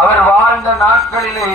அவர் வாழ்ந்த நாட்களிலே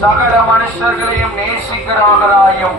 சகல மனுஷர்களையும் நேசிக்கிறவர்களாயும்,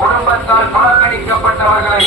குடும்பத்தால் புறக்கணிக்கப்பட்டவர்களை,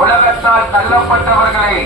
உலகத்தால் தள்ளப்பட்டவர்களை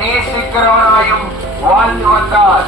நேசிக்கிறவராயும் வாழ்ந்து வந்தார்.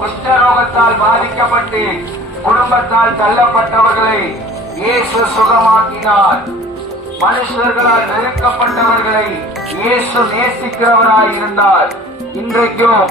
குஷ்டரோகத்தால் பாதிக்கப்பட்டு குடும்பத்தால் தள்ளப்பட்டவர்களை இயேசு சுகமாக்கினார். மனுஷர்களால் வெறுக்கப்பட்டவர்களை இயேசு நேசிக்கிறவராய் இருந்தார். இன்றைக்கும்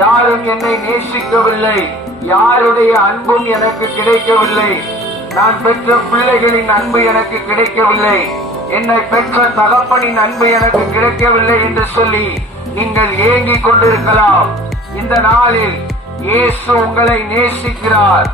யாரும் என்னை நேசிக்கவில்லை, யாருடைய அன்பும் எனக்கு கிடைக்கவில்லை, நான் பெற்ற பிள்ளைகளின் அன்பு எனக்கு கிடைக்கவில்லை, என்னை பெற்ற தகப்பனின் அன்பு எனக்கு கிடைக்கவில்லை என்று சொல்லி நீங்கள் ஏங்கிக் கொண்டிருக்கலாம். இந்த நாளில் இயேசு உங்களை நேசிக்கிறார்.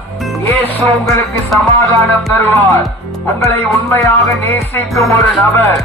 இயேசு உங்களுக்கு சமாதானம் தருவார். உங்களை உண்மையாக நேசிக்கும் ஒரு நபர்,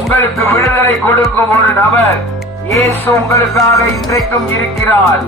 உங்களுக்கு விடுதலை கொடுக்கும் ஒரு நபர் இயேசு உங்களுக்காக இன்றைக்கும் இருக்கிறார்.